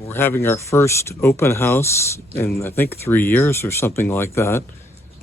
We're having our first open house in, I think, 3 years or something like that.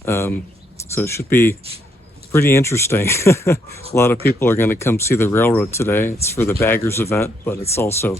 So it should be pretty interesting. A lot of people are going to come see the railroad today. It's for the BAGRS event, but it's also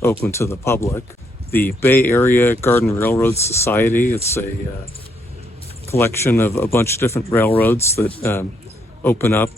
open to the public. The Bay Area Garden Railroad Society, it's a collection of a bunch of different railroads that open up,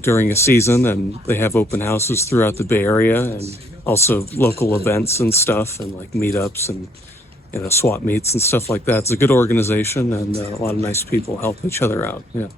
during a season, and they have open houses throughout the Bay Area and also local events and stuff, and like meetups and swap meets and stuff like that. It's a good organization, and a lot of nice people help each other out. Yeah.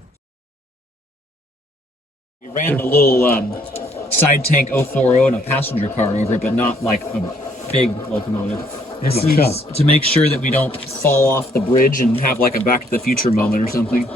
We ran the little side tank 040 and a passenger car over it, but not like a big locomotive. This is to make sure that we don't fall off the bridge and have like a Back to the Future moment or something.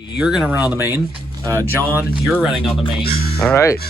You're going to run on the main. John, you're running on the main. All right.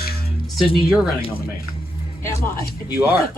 Sydney, you're running on the main. Am I? You are.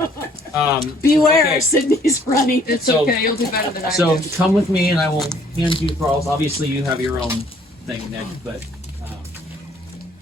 Beware, okay. Sydney's running. It's okay, you'll do better than I So do. come with me and I will hand you thralls. Obviously you have your own thing, Nick, but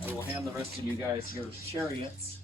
I will hand the rest of you guys your chariots.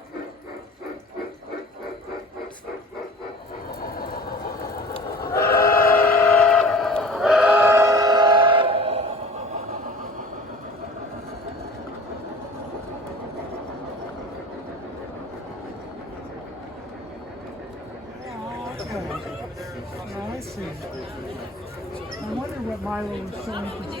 I see. I wonder what Milo was showing to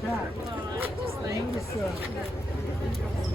that. I noticed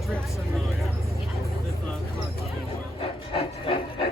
drips in the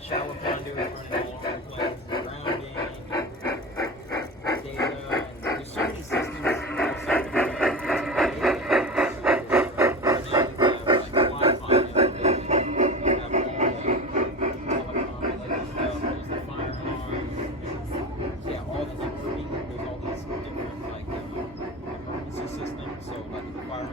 shallow conduit running along the planes, grounding, data, and there's so many systems.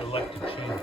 Elected change.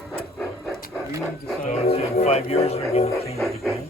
So in 5 years we're going to change it again?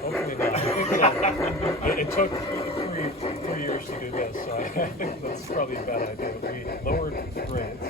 Hopefully not. It took three years to do this, so I think that's probably a bad idea. We lowered the grades. I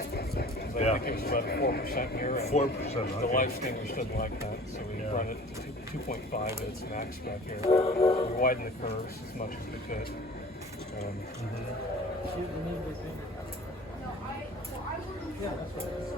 think it was about 4% here. 4%. The lifesavers didn't like that, so we brought it to 2.5 at its max back here. We widened the curves as much as we could. Yeah, that's what it is.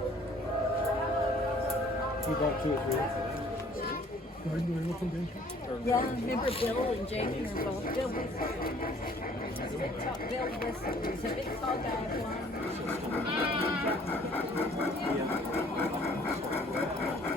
He bought 2 or 3. Yeah, remember Bill and Jamie were both. Bill was a big tall guy.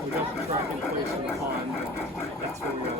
We got the track in place in the pond. That's where we are.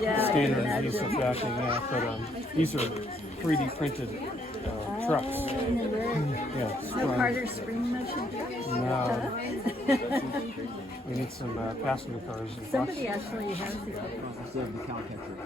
Yeah, standard use of backing, yeah, but these are 3D printed trucks. Yeah, no Carter spring motion. No. We need some passenger cars and Somebody actually has the Instead of the cow catcher.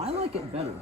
I like it better.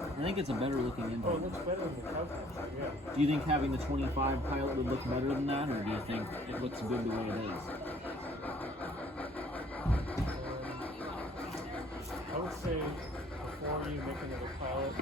I think it's a better looking engine. Oh, it looks better than the cow catcher, yeah. Do you think having the 25 pilot would look better than that, or do you think it looks good the way it is? I would say before you make another pilot,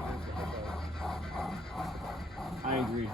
I agree.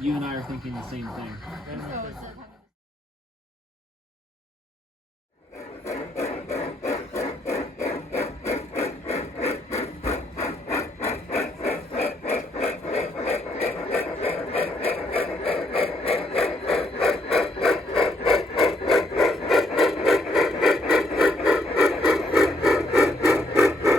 You and I are thinking the same thing.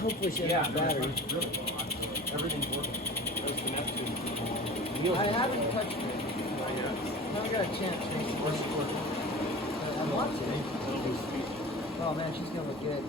Hopefully she has a battery. Everything's working. There's the Neptune. I haven't touched it. I haven't got a chance. I want to. Oh man, she's gonna look good.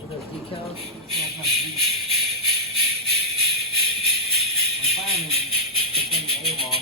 With those decals. I'm fireman. Just in the AWOL.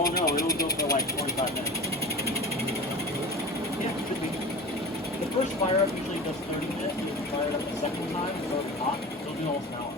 Oh no, it'll go for like 45 minutes. Yeah, it should be. The first fire up usually does 30 minutes. You can fire it up the second time, it's already hot. It'll do almost an hour.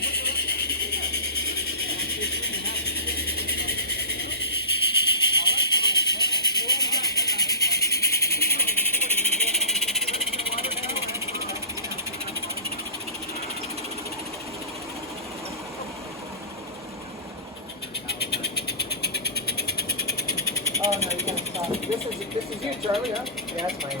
Oh no, you gotta stop. This is you, Charlie, huh? Yeah, that's my own.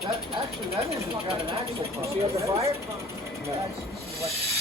That actually, that engine's got an axle. She has a fire? No. That's what.